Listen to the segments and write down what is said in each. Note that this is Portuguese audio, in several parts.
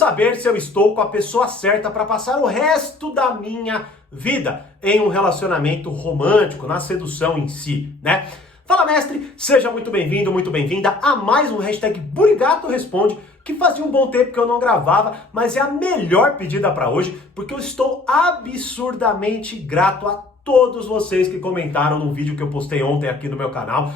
saber se eu estou com a pessoa certa para passar o resto da minha vida em um relacionamento romântico, na sedução em si, né? Fala, mestre, seja muito bem-vindo, muito bem-vinda a mais um hashtag Burigato Responde, que fazia um bom tempo que eu não gravava, mas é a melhor pedida para hoje, porque eu estou absurdamente grato a todos vocês que comentaram no vídeo que eu postei ontem aqui no meu canal.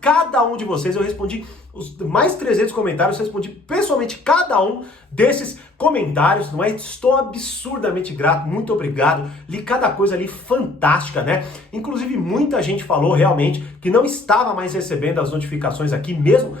Cada um de vocês, eu respondi os mais 300 comentários, eu respondi pessoalmente cada um desses comentários, não é? Estou absurdamente grato, muito obrigado, li cada coisa ali fantástica, né? Inclusive muita gente falou realmente que não estava mais recebendo as notificações aqui, mesmo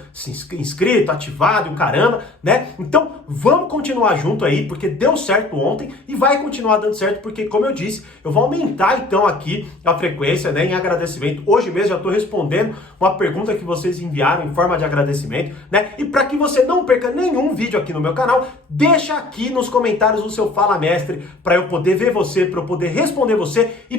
inscrito, ativado e o caramba, né? Então vamos continuar junto aí, porque deu certo ontem e vai continuar dando certo, porque como eu disse, eu vou aumentar então aqui a frequência, né, em agradecimento. Hoje mesmo já estou respondendo uma pergunta que vocês enviaram em forma de agradecimento, né? E para que você não perca nenhum vídeo aqui no meu canal, deixa aqui nos comentários o seu Fala Mestre para eu poder ver você, para eu poder responder você e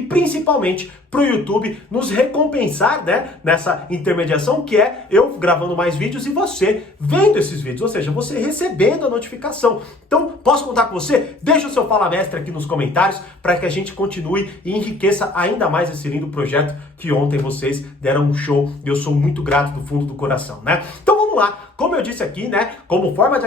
principalmente para o YouTube nos recompensar, né, nessa intermediação que é eu gravando mais vídeos e você vendo esses vídeos, ou seja, você recebendo a notificação. Então, posso contar com você? Deixa o seu Fala Mestre aqui nos comentários para que a gente continue e enriqueça ainda mais esse lindo projeto que ontem vocês deram um show e eu sou muito grato do fundo do coração, né? Então vamos lá, como eu disse aqui, né, como forma de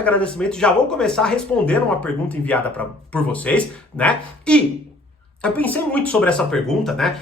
agradecimento, já vou começar respondendo uma pergunta enviada por vocês, né? E eu pensei muito sobre essa pergunta, né?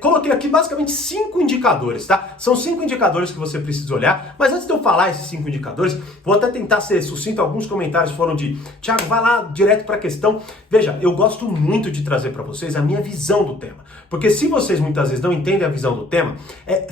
Coloquei aqui basicamente 5 indicadores, tá? São 5 indicadores que você precisa olhar, mas antes de eu falar esses 5 indicadores, vou até tentar ser sucinto. Alguns comentários foram de Thiago, vai lá direto para a questão. Veja, eu gosto muito de trazer para vocês a minha visão do tema, porque se vocês muitas vezes não entendem a visão do tema,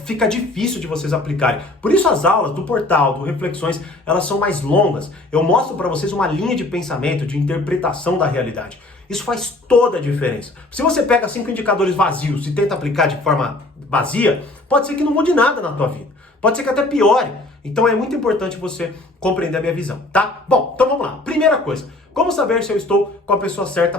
fica difícil de vocês aplicarem. Por isso as aulas do portal, do Reflexões, elas são mais longas. Eu mostro para vocês uma linha de pensamento, de interpretação da realidade. Isso faz toda a diferença. Se você pega 5 indicadores vazios e tenta aplicar de forma vazia, pode ser que não mude nada na tua vida. Pode ser que até piore. Então é muito importante você compreender a minha visão, tá? Bom, então vamos lá. Primeira coisa, como saber se eu estou com a pessoa certa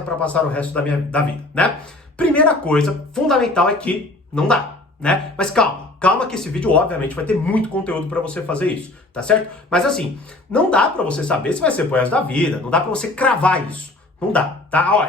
para passar o resto da vida, né? Primeira coisa fundamental é que não dá, né? Mas calma que esse vídeo obviamente vai ter muito conteúdo para você fazer isso, tá certo? Mas assim, não dá para você saber se vai ser pro resto da vida, não dá para você cravar isso. Não dá, tá? Ó,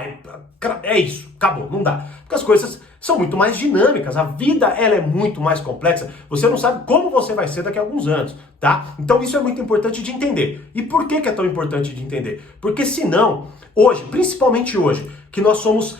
é isso, acabou, não dá. Porque as coisas são muito mais dinâmicas, a vida ela é muito mais complexa, você não sabe como você vai ser daqui a alguns anos, tá? Então isso é muito importante de entender. E por que é tão importante de entender? Porque senão, hoje, principalmente hoje, que nós somos...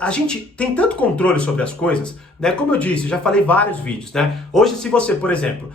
a gente tem tanto controle sobre as coisas, né? Como eu disse, já falei vários vídeos, né? Hoje, se você, por exemplo,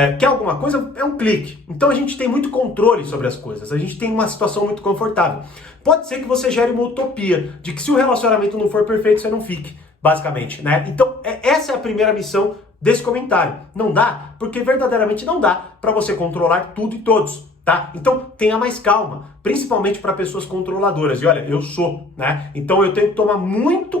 quer alguma coisa, é um clique. Então a gente tem muito controle sobre as coisas, a gente tem uma situação muito confortável. Pode ser que você gere uma utopia de que se o relacionamento não for perfeito, você não fique, basicamente, né? Então essa é a primeira missão desse comentário. Não dá, porque verdadeiramente não dá para você controlar tudo e todos. Tá? Então tenha mais calma, principalmente para pessoas controladoras. E olha, eu sou, né? Então eu tenho que tomar muito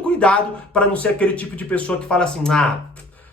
cuidado para não ser aquele tipo de pessoa que fala assim,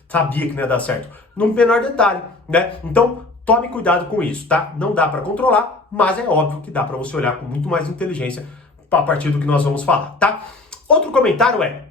sabia que não ia dar certo. No menor detalhe, né? Então tome cuidado com isso, tá? Não dá para controlar, mas é óbvio que dá para você olhar com muito mais inteligência a partir do que nós vamos falar, tá? Outro comentário é,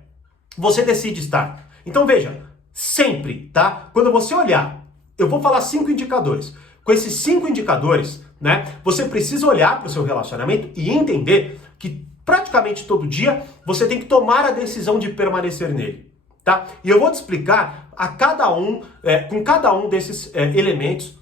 você decide estar. Então veja, sempre, tá? Quando você olhar, eu vou falar 5 indicadores. Com esses 5 indicadores, né, você precisa olhar para o seu relacionamento e entender que praticamente todo dia você tem que tomar a decisão de permanecer nele, tá? E eu vou te explicar a cada um, com cada um desses elementos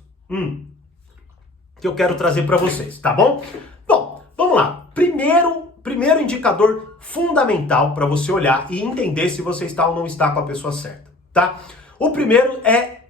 que eu quero trazer para vocês, tá bom? Bom, vamos lá. Primeiro indicador fundamental para você olhar e entender se você está ou não está com a pessoa certa, tá? O primeiro é,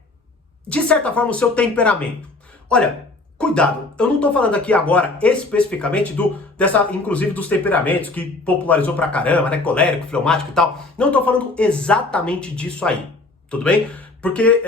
de certa forma, o seu temperamento. Olha, cuidado, eu não estou falando aqui agora especificamente inclusive dos temperamentos que popularizou pra caramba, né? Colérico, fleumático e tal. Não estou falando exatamente disso aí, tudo bem? Porque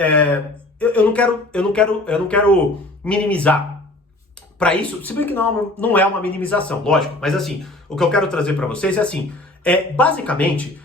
eu não quero minimizar. Para isso, se bem que não é uma minimização, lógico, mas assim, o que eu quero trazer para vocês é assim, basicamente,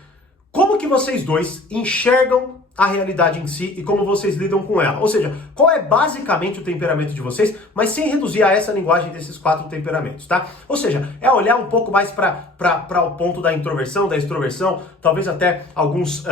como que vocês dois enxergam a realidade em si e como vocês lidam com ela. Ou seja, qual é basicamente o temperamento de vocês, mas sem reduzir a essa linguagem desses 4 temperamentos, tá? Ou seja, é olhar um pouco mais para o ponto da introversão, da extroversão, talvez até alguns...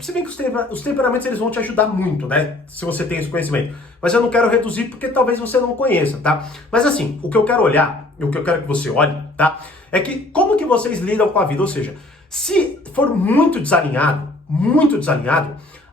se bem que os temperamentos eles vão te ajudar muito, né? Se você tem esse conhecimento. Mas eu não quero reduzir porque talvez você não conheça, tá? Mas assim, o que eu quero olhar, o que eu quero que você olhe, tá? É que como que vocês lidam com a vida, ou seja, se for muito desalinhado,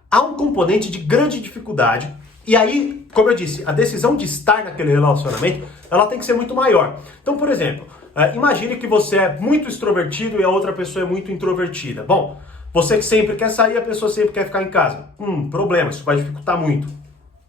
há um componente de grande dificuldade. E aí, como eu disse, a decisão de estar naquele relacionamento, ela tem que ser muito maior. Então, por exemplo, imagine que você é muito extrovertido e a outra pessoa é muito introvertida. Bom, você que sempre quer sair, a pessoa sempre quer ficar em casa. Problema, isso vai dificultar muito.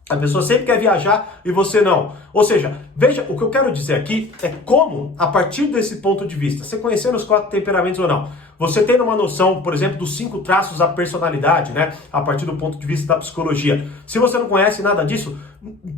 A pessoa sempre quer viajar e você não. Ou seja, veja, o que eu quero dizer aqui é como, a partir desse ponto de vista, você conhecendo os 4 temperamentos ou não, você tendo uma noção, por exemplo, dos 5 traços da personalidade, né? A partir do ponto de vista da psicologia. Se você não conhece nada disso,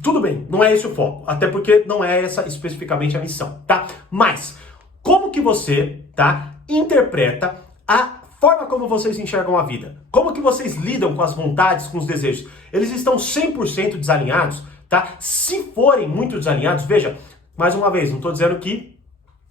tudo bem, não é esse o foco. Até porque não é essa especificamente a missão, tá? Mas, como que você, tá, interpreta a forma como vocês enxergam a vida? Como que vocês lidam com as vontades, com os desejos? Eles estão 100% desalinhados, tá? Se forem muito desalinhados, veja, mais uma vez, não estou dizendo que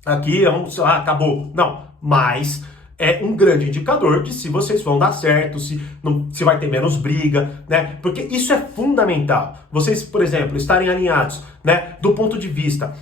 aqui acabou. Não, mas é um grande indicador de se vocês vão dar certo, se vai ter menos briga, né? Porque isso é fundamental. Vocês, por exemplo, estarem alinhados, né? Do ponto de vista,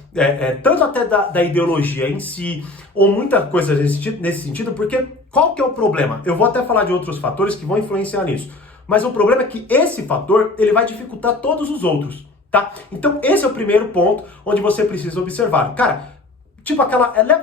tanto até da ideologia em si, ou muita coisa nesse sentido, porque qual que é o problema? Eu vou até falar de outros fatores que vão influenciar nisso. Mas o problema é que esse fator, ele vai dificultar todos os outros, tá? Então, esse é o primeiro ponto onde você precisa observar. Cara, tipo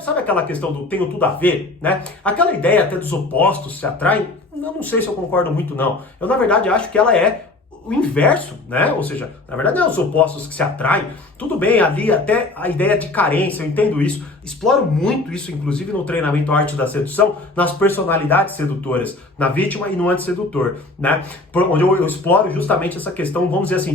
sabe aquela questão do tenho tudo a ver, né? Aquela ideia até dos opostos se atraem, eu não sei se eu concordo muito, não. Eu, na verdade, acho que ela é o inverso, né? Ou seja, na verdade, não é os opostos que se atraem. Tudo bem, ali até a ideia de carência, eu entendo isso. Exploro muito isso, inclusive no treinamento Arte da Sedução, nas personalidades sedutoras, na vítima e no antissedutor, né? Onde eu exploro justamente essa questão, vamos dizer assim,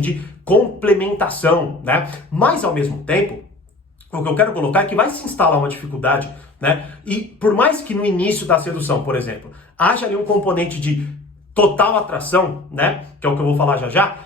de complementação, né? Mas, ao mesmo tempo, o que eu quero colocar é que vai se instalar uma dificuldade, né? E por mais que no início da sedução, por exemplo, haja ali um componente de total atração, né? Que é o que eu vou falar já já,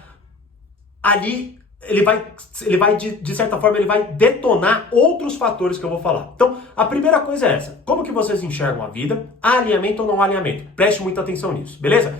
ali ele vai de certa forma, ele vai detonar outros fatores que eu vou falar. Então, a primeira coisa é essa. Como que vocês enxergam a vida? Há alinhamento ou não há alinhamento? Preste muita atenção nisso, beleza?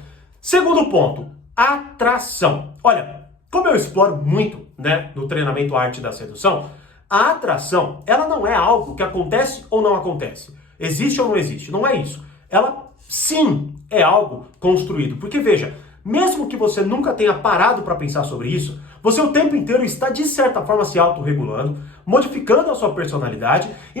Segundo ponto, atração. Olha, como eu exploro muito, né, no treinamento Arte da Sedução, a atração, ela não é algo que acontece ou não acontece. Existe ou não existe. Não é isso. Ela, sim, é algo construído. Porque, veja, mesmo que você nunca tenha parado para pensar sobre isso, você o tempo inteiro está, de certa forma, se autorregulando, modificando a sua personalidade e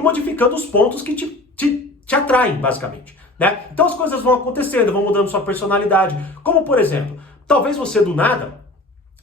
modificando os pontos que te atraem, basicamente, né? Então as coisas vão acontecendo, vão mudando sua personalidade. Como, por exemplo, talvez você, do nada,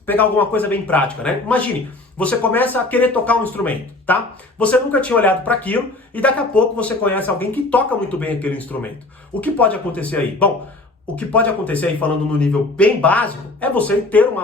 pegar alguma coisa bem prática, né? Imagine, você começa a querer tocar um instrumento, tá? Você nunca tinha olhado para aquilo e daqui a pouco você conhece alguém que toca muito bem aquele instrumento. O que pode acontecer aí? Bom, o que pode acontecer aí, falando no nível bem básico, é você ter um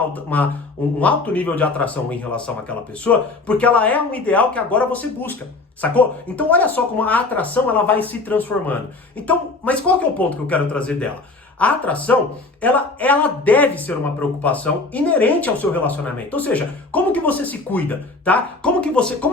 alto nível de atração em relação àquela pessoa, porque ela é um ideal que agora você busca, sacou? Então olha só como a atração ela vai se transformando. Então, mas qual que é o ponto que eu quero trazer dela? A atração, ela deve ser uma preocupação inerente ao seu relacionamento. Ou seja, como que você se cuida, tá? Como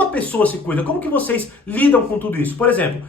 a pessoa se cuida? Como que vocês lidam com tudo isso? Por exemplo,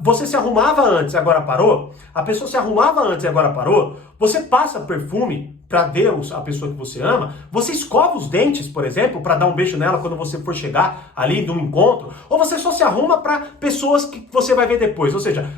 você se arrumava antes e agora parou? A pessoa se arrumava antes e agora parou? Você passa perfume para ver a pessoa que você ama? Você escova os dentes, por exemplo, para dar um beijo nela quando você for chegar ali num encontro? Ou você só se arruma para pessoas que você vai ver depois? Ou seja,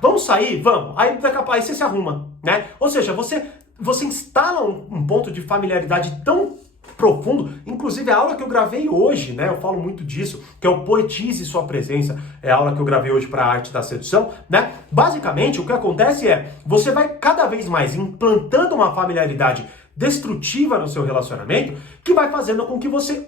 vamos sair? Vamos. Aí você se arruma, né? Ou seja, você instala um ponto de familiaridade tão profundo, inclusive a aula que eu gravei hoje, né? Eu falo muito disso, que é o Poetize Sua Presença, é a aula que eu gravei hoje para a Arte da Sedução, né? Basicamente, o que acontece é, você vai cada vez mais implantando uma familiaridade destrutiva no seu relacionamento, que vai fazendo com que você,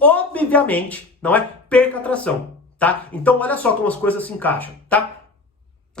obviamente, perca a atração, tá? Então, olha só como as coisas se encaixam, tá?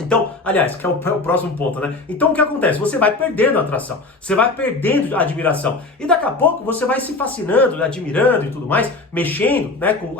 Então, aliás, que é o próximo ponto, né? Então, o que acontece? Você vai perdendo a atração, você vai perdendo a admiração. E daqui a pouco você vai se fascinando, admirando e tudo mais, mexendo, né, com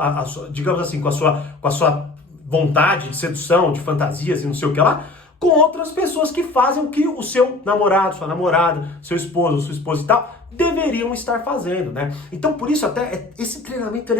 digamos assim, com a sua vontade de sedução, de fantasias e não sei o que lá, com outras pessoas que fazem o que o seu namorado, sua namorada, seu esposo, sua esposa e tal, deveriam estar fazendo, né? Então, por isso, até, esse treinamento,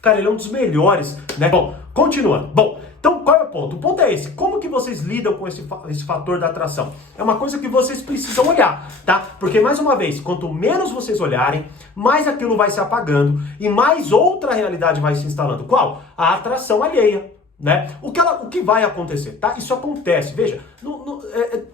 cara, ele é um dos melhores, né? Bom, continuando. Bom, então, qual é o ponto? O ponto é esse. Como que vocês lidam com esse fator da atração? É uma coisa que vocês precisam olhar, tá? Porque, mais uma vez, quanto menos vocês olharem, mais aquilo vai se apagando e mais outra realidade vai se instalando. Qual? A atração alheia, né? O que vai acontecer, tá? Isso acontece. Veja,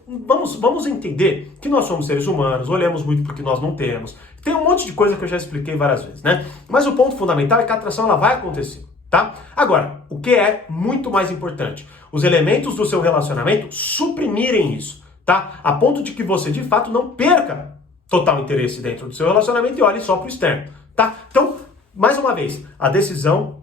vamos entender que nós somos seres humanos, olhamos muito porque nós não temos. Tem um monte de coisa que eu já expliquei várias vezes, né? Mas o ponto fundamental é que a atração ela vai acontecer. Tá? Agora, o que é muito mais importante? Os elementos do seu relacionamento suprimirem isso, tá? A ponto de que você, de fato, não perca total interesse dentro do seu relacionamento e olhe só para o externo, tá? Então, mais uma vez, a decisão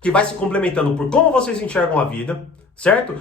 que vai se complementando por como vocês enxergam a vida, certo?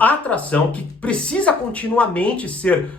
A atração que precisa continuamente ser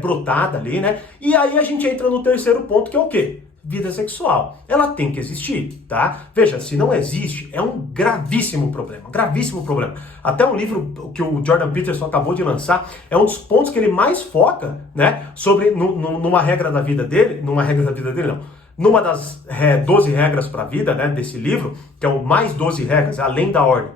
brotada ali, né? E aí a gente entra no terceiro ponto, que é o quê? Vida sexual. Ela tem que existir, tá? Veja, se não existe, é um gravíssimo problema, gravíssimo problema. Até um livro que o Jordan Peterson acabou de lançar, é um dos pontos que ele mais foca, né, sobre, numa regra da vida dele, numa das 12 regras para a vida, né, desse livro, que é o Mais 12 Regras, Além da Ordem.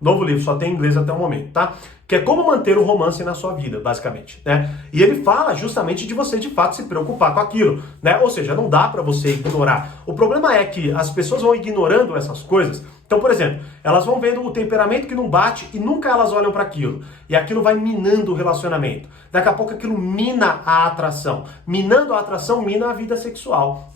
Novo livro, só tem em inglês até o momento, tá? Que é como manter o romance na sua vida, basicamente, né? E ele fala justamente de você, de fato, se preocupar com aquilo, né? Ou seja, não dá para você ignorar. O problema é que as pessoas vão ignorando essas coisas. Então, por exemplo, elas vão vendo o temperamento que não bate e nunca elas olham para aquilo. E aquilo vai minando o relacionamento. Daqui a pouco aquilo mina a atração. Minando a atração, mina a vida sexual,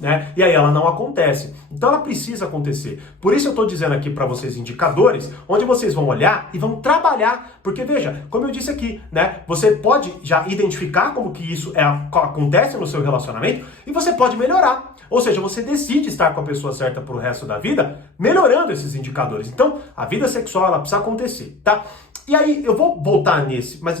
né? E aí ela não acontece. Então ela precisa acontecer. Por isso eu estou dizendo aqui para vocês indicadores, onde vocês vão olhar e vão trabalhar. Porque veja, como eu disse aqui, né? Você pode já identificar como que isso acontece no seu relacionamento e você pode melhorar. Ou seja, você decide estar com a pessoa certa pro resto da vida, melhorando esses indicadores. Então, a vida sexual, ela precisa acontecer, tá? E aí, eu vou voltar nesse, mas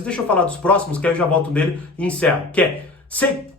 deixa eu falar dos próximos, que aí eu já volto nele e encerro. Que é,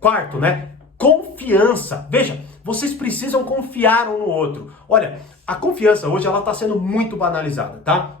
quarto, né? Confiança. Veja, vocês precisam confiar um no outro. Olha, a confiança hoje, ela tá sendo muito banalizada, tá?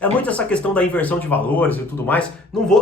É muito essa questão da inversão de valores e tudo mais,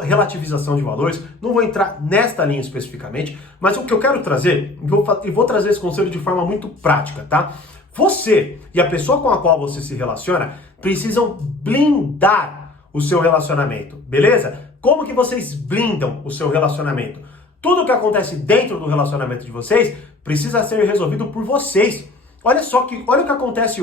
relativização de valores, não vou entrar nesta linha especificamente, mas o que eu quero trazer, e vou trazer esse conselho de forma muito prática, tá? Você e a pessoa com a qual você se relaciona precisam blindar o seu relacionamento, beleza? Como que vocês blindam o seu relacionamento? Tudo que acontece dentro do relacionamento de vocês precisa ser resolvido por vocês. Olha o que acontece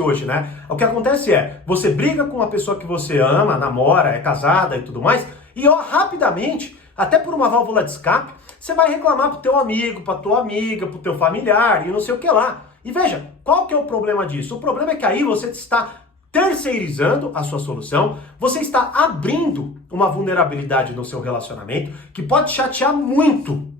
hoje, né? O que acontece é, você briga com uma pessoa que você ama, namora, é casada e tudo mais, e rapidamente, até por uma válvula de escape, você vai reclamar pro teu amigo, pra tua amiga, pro teu familiar e não sei o que lá. E veja, qual que é o problema disso? O problema é que aí você está terceirizando a sua solução, você está abrindo uma vulnerabilidade no seu relacionamento que pode chatear muito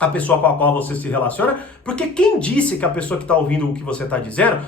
a pessoa com a qual você se relaciona, porque quem disse que a pessoa que está ouvindo o que você está dizendo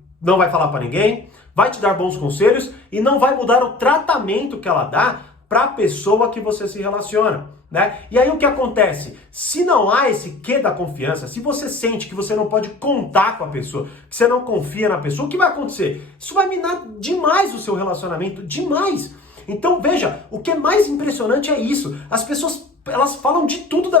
não vai falar para ninguém, vai te dar bons conselhos e não vai mudar o tratamento que ela dá para a pessoa que você se relaciona, né? E aí o que acontece? Se não há esse quê da confiança, se você sente que você não pode contar com a pessoa, que você não confia na pessoa, o que vai acontecer? Isso vai minar demais o seu relacionamento, demais. Então veja, o que é mais impressionante é isso. As pessoas, elas falam de tudo da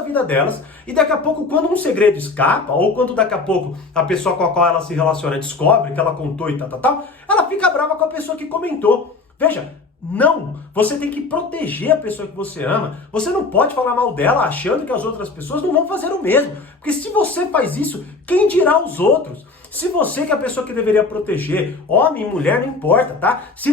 vida delas e daqui a pouco, quando um segredo escapa, ou quando daqui a pouco a pessoa com a qual ela se relaciona descobre que ela contou e tal, ela fica brava com a pessoa que comentou. Veja, não, você tem que proteger a pessoa que você ama. Você não pode falar mal dela achando que as outras pessoas não vão fazer o mesmo. Porque se você faz isso, quem dirá os outros? Se você que é a pessoa que deveria proteger, homem e mulher, não importa, tá? Se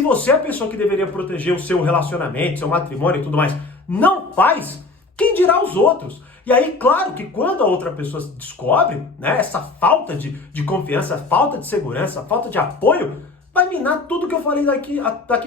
você é a pessoa que deveria proteger o seu relacionamento, seu matrimônio e tudo mais, não faz, quem dirá os outros? E aí, claro que quando a outra pessoa descobre, né, essa falta de confiança, falta de segurança, falta de apoio, vai minar tudo que eu falei daqui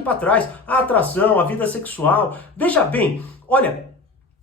para trás. A atração, a vida sexual. Veja bem, olha,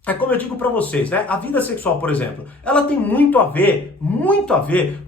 é como eu digo para vocês, né? A vida sexual, por exemplo, ela tem muito a ver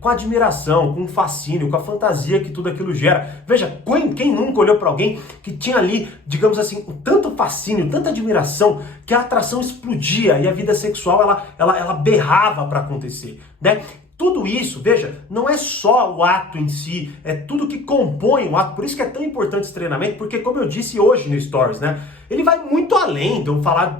com a admiração, com o fascínio, com a fantasia que tudo aquilo gera. Veja, quem nunca olhou para alguém que tinha ali, digamos assim, tanto fascínio, tanta admiração, que a atração explodia e a vida sexual, ela berrava para acontecer, né? tudo isso, veja, não é só o ato em si, é tudo que compõe o ato. Por isso que é tão importante esse treinamento, porque como eu disse hoje no Stories, né? Ele vai muito além de eu falar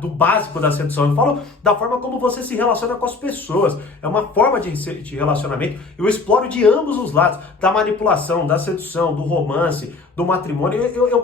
do básico da sedução. Eu falo da forma como você se relaciona com as pessoas. É uma forma de relacionamento. Eu exploro de ambos os lados, da manipulação, da sedução, do romance, do matrimônio.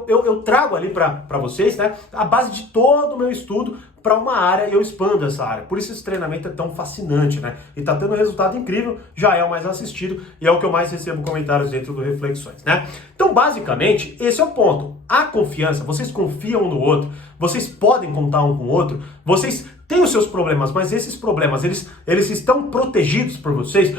Eu trago ali para vocês, né, a base de todo o meu estudo para uma área, eu expando essa área. Por isso esse treinamento é tão fascinante, né? E tá tendo um resultado incrível, já é o mais assistido e é o que eu mais recebo comentários dentro do Reflexões, né? Então, basicamente, esse é o ponto. A confiança, vocês confiam um no outro, vocês podem contar um com o outro, vocês têm os seus problemas, mas esses problemas, eles estão protegidos por vocês,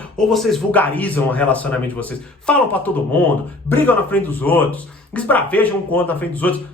ou vocês vulgarizam o relacionamento de vocês, falam para todo mundo, brigam na frente dos outros, esbravejam um com o outro na frente dos outros.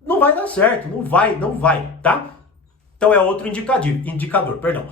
Não vai dar certo, não vai, tá? Então é outro indicador, perdão.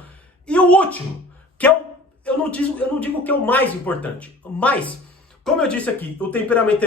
E o último, que é eu não digo que é o mais importante, mas, como eu disse aqui, o temperamento,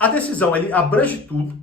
a decisão, ele abrange tudo,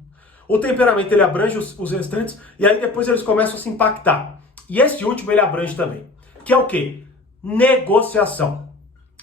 o temperamento, ele abrange os restantes, e aí depois eles começam a se impactar. E esse último, ele abrange também, que é o quê? Negociação.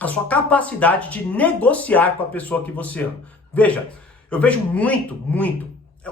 A sua capacidade de negociar com a pessoa que você ama. Veja, eu vejo muito,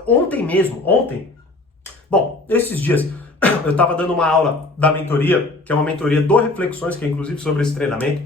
ontem, bom, esses dias, eu estava dando uma aula da mentoria, que é uma mentoria do Reflexões, que é inclusive sobre esse treinamento,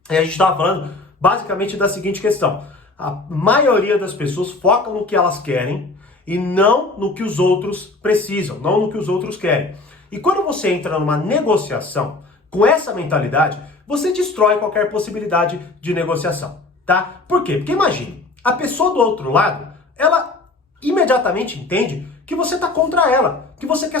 e a gente estava falando basicamente da seguinte questão: a maioria das pessoas focam no que elas querem e não no que os outros precisam, não no que os outros querem. E quando você entra numa negociação com essa mentalidade, você destrói qualquer possibilidade de negociação, tá? Por quê? Porque imagine, a pessoa do outro lado, ela imediatamente entende que você está contra ela, que você quer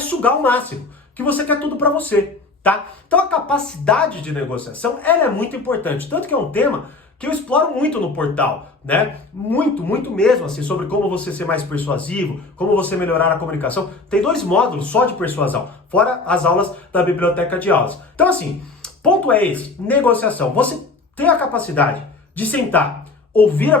sugar o máximo, que você quer tudo para você, tá? Então a capacidade de negociação, ela é muito importante, tanto que é um tema que eu exploro muito no portal, né? Muito mesmo, assim, sobre como você ser mais persuasivo, como você melhorar a comunicação. Tem 2 módulos só de persuasão, fora as aulas da biblioteca de aulas. Então, assim, ponto é esse, negociação. Você tem a capacidade de sentar, ouvir a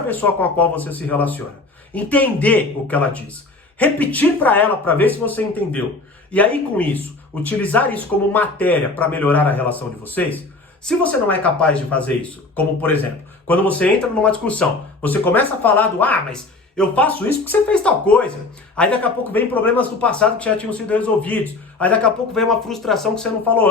pessoa com a qual você se relaciona, entender o que ela diz, repetir para ela para ver se você entendeu. E aí, com isso, utilizar isso como matéria para melhorar a relação de vocês. Se você não é capaz de fazer isso, como por exemplo, quando você entra numa discussão, você começa a falar mas eu faço isso porque você fez tal coisa. Aí daqui a pouco vem problemas do passado que já tinham sido resolvidos. Aí daqui a pouco vem uma frustração que você não falou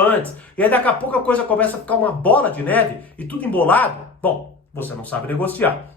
antes. E aí daqui a pouco a coisa começa a ficar uma bola de neve e tudo embolado. Bom, você não sabe negociar.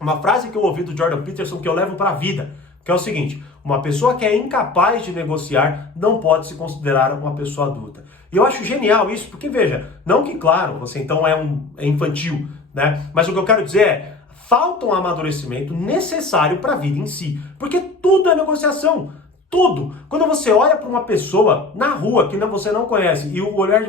Uma frase que eu ouvi do Jordan Peterson que eu levo para a vida, que é o seguinte: uma pessoa que é incapaz de negociar não pode se considerar uma pessoa adulta. E eu acho genial isso, porque veja, não que, claro, você então é infantil, né? Mas o que eu quero dizer é, falta um amadurecimento necessário para a vida em si. Porque tudo é negociação. Tudo. Quando você olha para uma pessoa na rua que você não conhece e o olhar de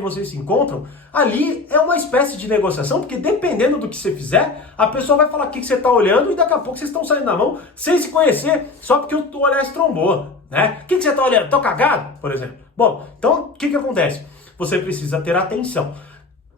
vocês se encontram, ali é uma espécie de negociação, porque dependendo do que você fizer, a pessoa vai falar o que você está olhando e daqui a pouco vocês estão saindo na mão sem se conhecer, só porque o olhar se trombou, né? O que você está olhando? Tô cagado, por exemplo. Bom, então o que acontece? Você precisa ter atenção.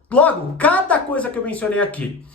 Logo, cada coisa que eu mencionei aqui,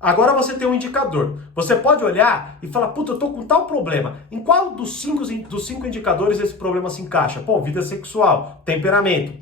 agora você tem um indicador. Você pode olhar e falar, puta, eu tô com tal problema. Em qual dos cinco indicadores esse problema se encaixa? Pô, vida sexual, temperamento,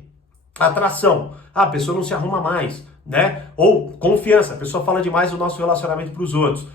atração. A pessoa não se arruma mais, né? Ou confiança, a pessoa fala demais do nosso relacionamento pros outros.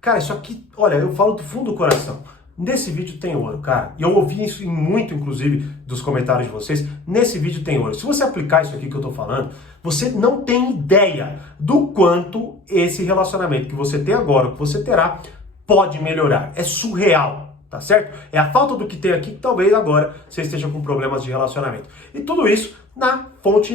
Cara, isso aqui, olha, eu falo do fundo do coração. Nesse vídeo tem ouro, cara. E eu ouvi isso muito, inclusive, dos comentários de vocês. Nesse vídeo tem ouro. Se você aplicar isso aqui que eu tô falando, você não tem ideia do quanto esse relacionamento que você tem agora, que você terá, pode melhorar. É surreal, tá certo? É a falta do que tem aqui que talvez agora você esteja com problemas de relacionamento. E tudo isso na fonte,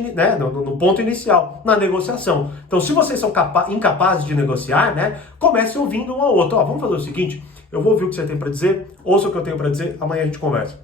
né, no ponto inicial, na negociação. Então, se vocês são incapazes de negociar, né, comece ouvindo um ao outro. Ó, vamos fazer o seguinte, eu vou ouvir o que você tem para dizer, ouça o que eu tenho para dizer, amanhã a gente conversa.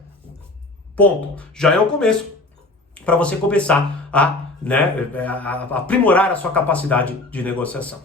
Ponto. Já é o começo para você começar a aprimorar a sua capacidade de negociação.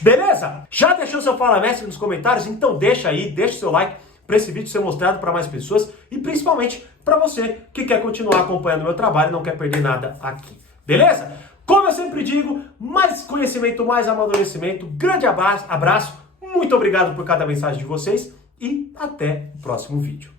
Beleza? Já deixou seu Fala Mestre nos comentários? Então deixa seu like para esse vídeo ser mostrado para mais pessoas e principalmente para você que quer continuar acompanhando o meu trabalho e não quer perder nada aqui. Beleza? Como eu sempre digo, mais conhecimento, mais amadurecimento. Grande abraço, muito obrigado por cada mensagem de vocês e até o próximo vídeo.